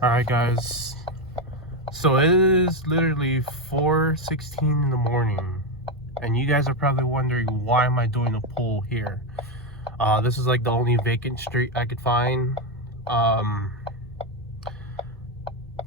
Alright guys, so it is literally 4:16 in the morning, and you guys are probably wondering why am I doing a pull here. This is like the only vacant street I could find. Yeah,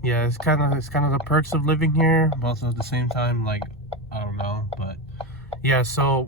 it's kind of the perks of living here, but also at the same time, like, I don't know. But yeah, so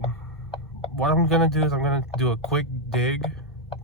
what I'm gonna do is I'm gonna do a quick dig,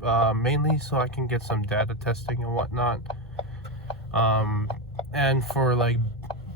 mainly so I can get some data testing and whatnot, and for like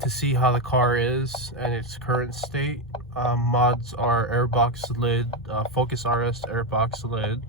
to see how the car is and its current state. Mods are Airbox Lid, Focus RS Airbox Lid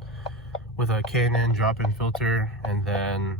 with a K&N Drop In Filter, and then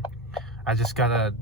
I just got a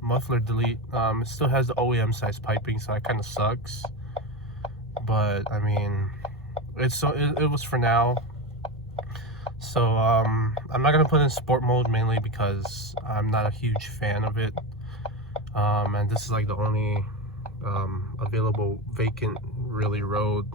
Muffler Delete. It still has the OEM Size piping, so it kind of sucks, but I mean, it was for now. So I'm not gonna put in sport mode, mainly because I'm not a huge fan of it, and this is like the only available vacant really road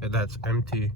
that's empty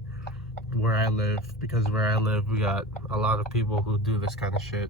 where I live, because where I live we got a lot of people who do this kind of shit,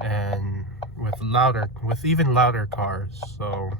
and with even louder cars. So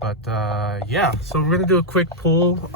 but yeah, so we're gonna do a quick pull.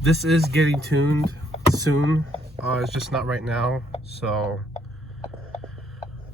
This is getting tuned soon, it's just not right now, so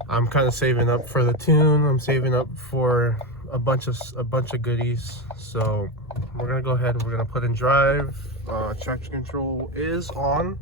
I'm kind of saving up for the tune. I'm saving up for a bunch of goodies. So we're gonna go ahead and we're gonna put in drive. Traction control is on,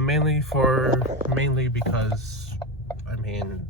mainly because I mean,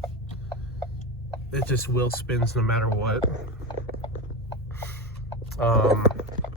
it just wheel spins no matter what.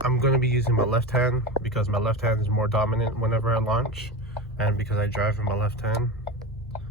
I'm going to be using my left hand because my left hand is more dominant whenever I launch, and because I drive with my left hand.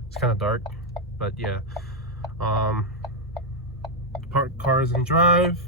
It's kind of dark, but yeah. Parked cars in drive.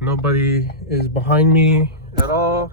Nobody is behind me at all.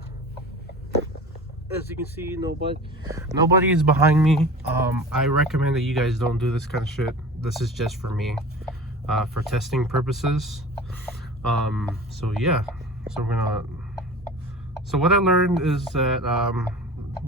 As you can see, nobody is behind me. I recommend that you guys don't do this kind of shit. This is just for me, for testing purposes. So yeah, so what I learned is that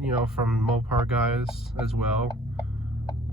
you know, from Mopar guys as well,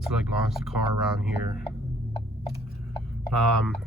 to like launch the car around here,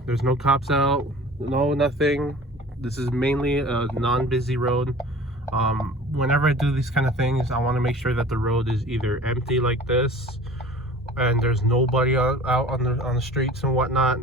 there's no cops out, nothing. This is mainly a non-busy road. Whenever I do these kind of things, I want to make sure that the road is either empty like this and there's nobody out on the streets and whatnot,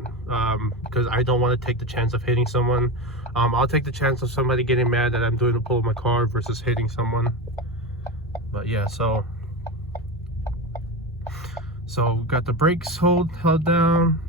because I don't want to take the chance of hitting someone. I'll take the chance of somebody getting mad that I'm doing a pull of my car versus hitting someone. But yeah, so got the brakes held down.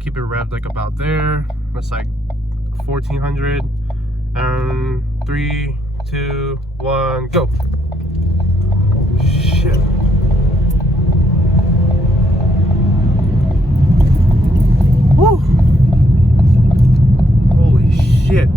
Keep it revved like about there. That's like 1400. 3, 2, 1, go. Oh shit. Woo! Holy shit.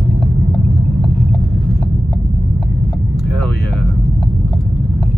Hell yeah.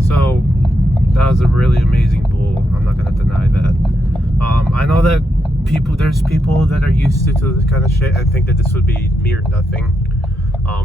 So that was a really amazing pull. I'm not gonna deny that. I know that there's people that are used to this kind of shit and think that this would be mere nothing.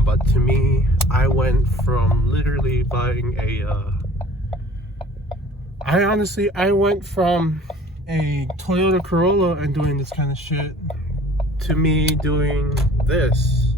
But to me, I went from literally buying I went from a Toyota Corolla and doing this kind of shit to me doing this.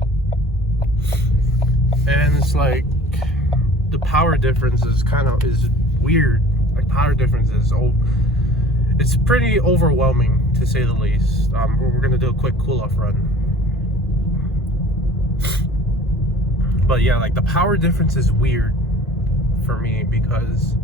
And it's like, the power difference is weird. Like, power difference is, it's pretty overwhelming, to say the least. We're gonna do a quick cool-off run. But yeah, like, the power difference is weird for me, because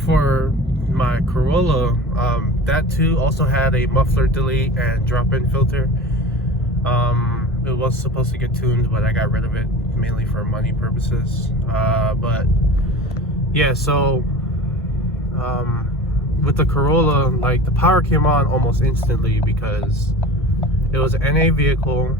for my Corolla, that too also had a Muffler Delete and drop-in filter. It was supposed to get tuned, but I got rid of it mainly for money purposes. But yeah, so with the Corolla, like, the power came on almost instantly because it was an NA vehicle,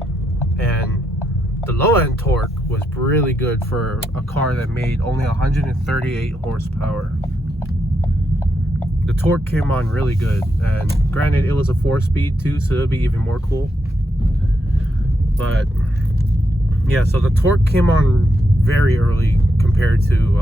and the low end torque was really good for a car that made only 138 horsepower. The torque came on really good, and granted, it was a 4-speed too, so it'll be even more cool. But yeah, so the torque came on very early compared to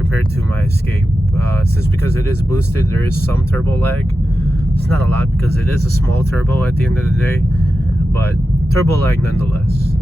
compared to my Escape. Since because it is boosted, there is some turbo lag. It's not a lot because it is a small turbo at the end of the day, but turbo lag nonetheless.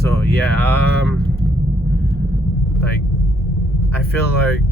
So yeah, like I feel like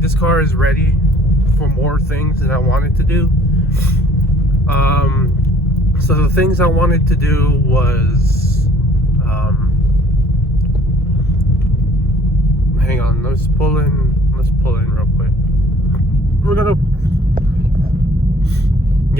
this car is ready for more things that I wanted to do. So the things I wanted to do was, hang on, let's pull in real quick.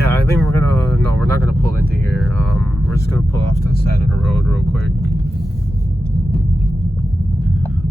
I think no, we're not gonna pull into here. We're just gonna pull off to the side of the road real quick.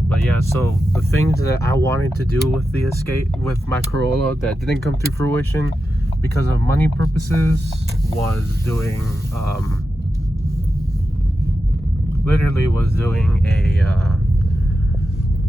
But yeah, so the things that I wanted to do with the Escape, with my Corolla, that didn't come to fruition because of money purposes, was doing a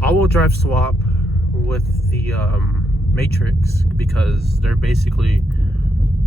all-wheel drive swap with the Matrix, because they're basically,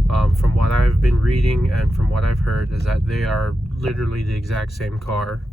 from what I've been reading and from what I've heard, is that they are literally the exact same car.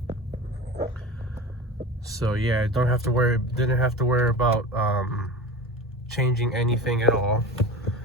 So yeah, didn't have to worry about changing anything at all.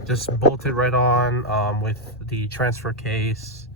Just bolted right on with the transfer case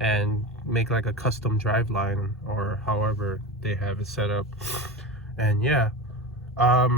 and make like a custom drive line, or however they have it set up. And yeah, I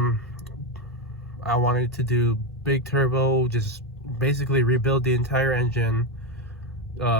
wanted to do big turbo, just basically rebuild the entire engine,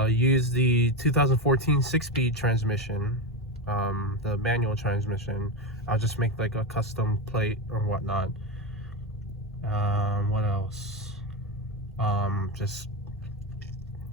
use the 2014 6-speed transmission, the manual transmission. I'll just make like a custom plate or whatnot. What else? Just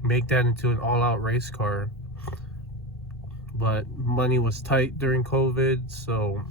make that into an all-out race car. But money was tight during COVID, so,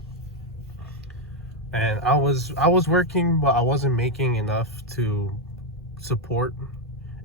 and I was working, but I wasn't making enough to support.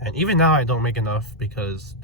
And even now I don't make enough because,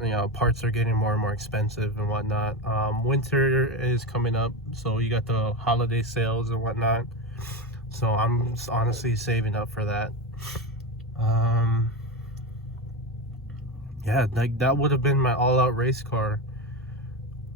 you know, parts are getting more and more expensive and whatnot. Winter is coming up, so you got the holiday sales and whatnot, so I'm honestly saving up for that. Yeah, like that would have been my all-out race car,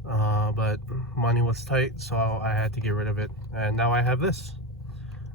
but money was tight, so I had to get rid of it, and now I have this,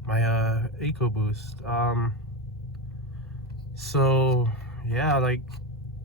my EcoBoost. So yeah, like,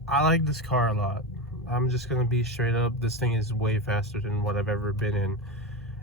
I like this car a lot. I'm just gonna be straight up, this thing is way faster than what I've ever been in.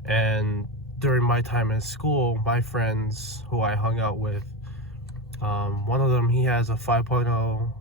And during my time in school, my friends who I hung out with, one of them, he has a 5.0.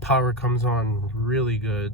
Power comes on really good.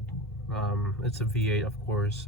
It's a V8, of course.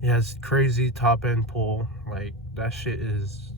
It has crazy top end pull. Like, that shit is,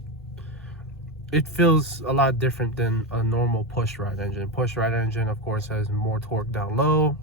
it feels a lot different than a normal push rod engine. Push rod engine, of course, has more torque down low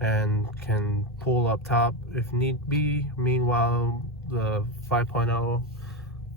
and can pull up top if need be. Meanwhile, the 5.0,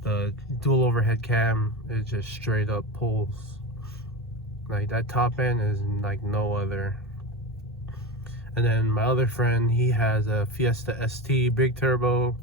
the dual overhead cam, it just straight up pulls. Like, that top end is like no other. And then my other friend, he has a Fiesta ST big turbo,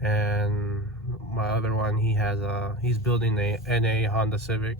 and my other one, he's building a NA Honda Civic,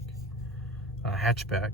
a hatchback,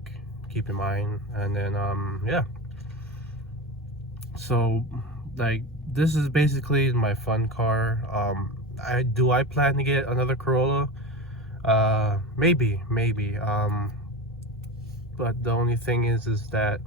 keep in mind. And then yeah, so like, this is basically my fun car. I plan to get another Corolla? Maybe. But the only thing is that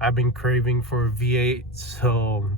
I've been craving for a V8, so,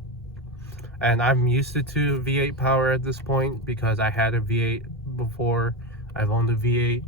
and I'm used to V8 power at this point because I had a V8 before. I've owned a V8.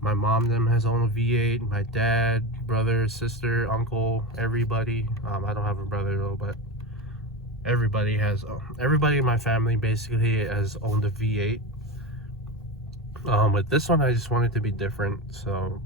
My mom them has owned a V8. My dad, brother, sister, uncle, everybody. I don't have a brother though, but everybody in my family basically has owned a V8. With this one, I just wanted to be different. So,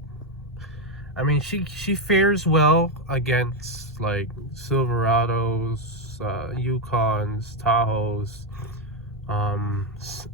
I mean, she fares well against like Silverados, Yukons, Tahoes,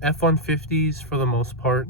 F-150s for the most part.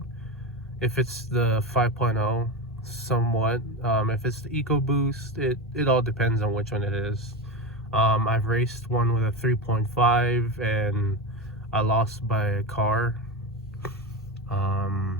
If it's the 5.0, somewhat. If it's the EcoBoost, it all depends on which one it is. I've raced one with a 3.5 and I lost by a car. And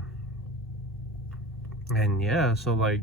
yeah, so like,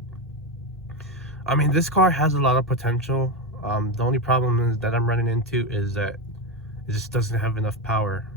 I mean, this car has a lot of potential. The only problem that I'm running into is that it just doesn't have enough power,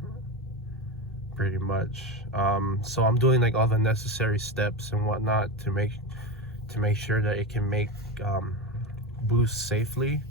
pretty much. So I'm doing like all the necessary steps and whatnot to make sure that it can make boost safely.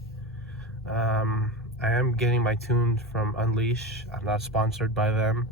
I am getting my tune from Unleash. I'm not sponsored by them.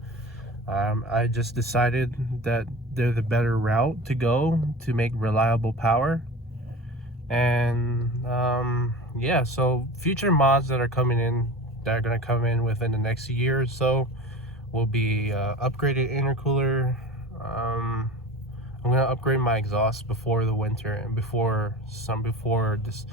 I just decided that they're the better route to go to make reliable power. And yeah, so future mods that are coming in, that are going to come in within the next year or so, will be upgraded intercooler. I'm going to upgrade my exhaust before the winter and before this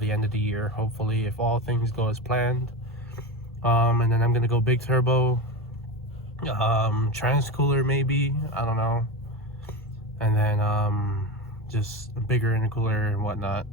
the end of the year, hopefully, if all things go as planned. And then I'm going to go big turbo, transcooler maybe, I don't know, and then just a bigger intercooler and whatnot.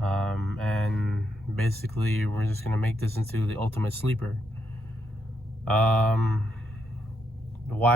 And basically we're just gonna make this into the ultimate sleeper. Why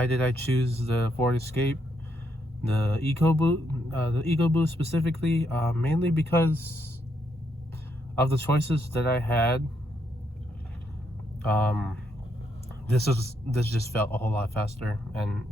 did I choose the Ford Escape, the EcoBoost specifically? Mainly because of the choices that I had. This just felt a whole lot faster, and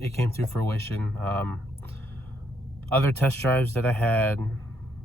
it came to fruition. Other test drives that I had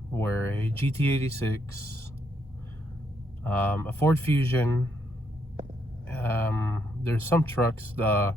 were a GT86, a Ford Fusion. There's some trucks, the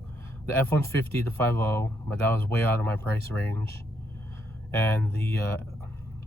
F-150, the 5.0, but that was way out of my price range, and the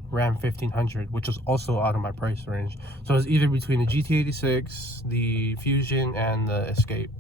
Ram 1500, which was also out of my price range. So it was either between the GT86, the Fusion, and the Escape.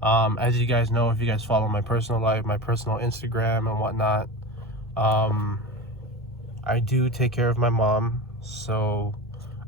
As you guys know, if you guys follow my personal life, my personal Instagram and whatnot, I do take care of my mom, so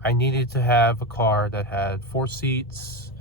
I needed to have a car that had 4 seats,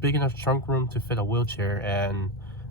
big enough trunk room to fit a wheelchair, and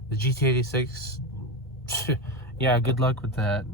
the GT86, yeah, good luck with that.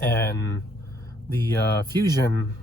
And the Fusion,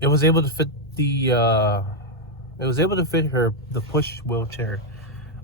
it was able to fit the push wheelchair,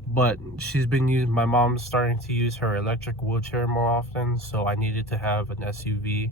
but my mom's starting to use her electric wheelchair more often, so I needed to have an SUV,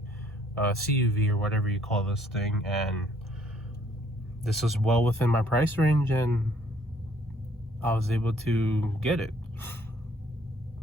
CUV, or whatever you call this thing, and this was well within my price range, and I was able to get it.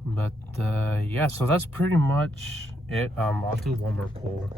But yeah, so that's pretty much it. I'll do one more pull,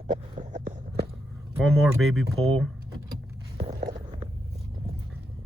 one more baby pull.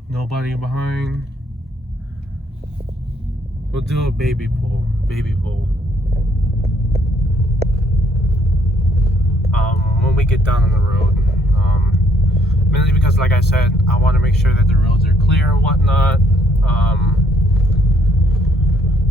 Nobody behind. We'll do a baby pull. When we get down on the road. Mainly because, like I said, I want to make sure that the roads are clear and whatnot.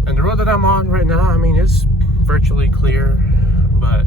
And the road that I'm on right now, I mean, it's virtually clear, but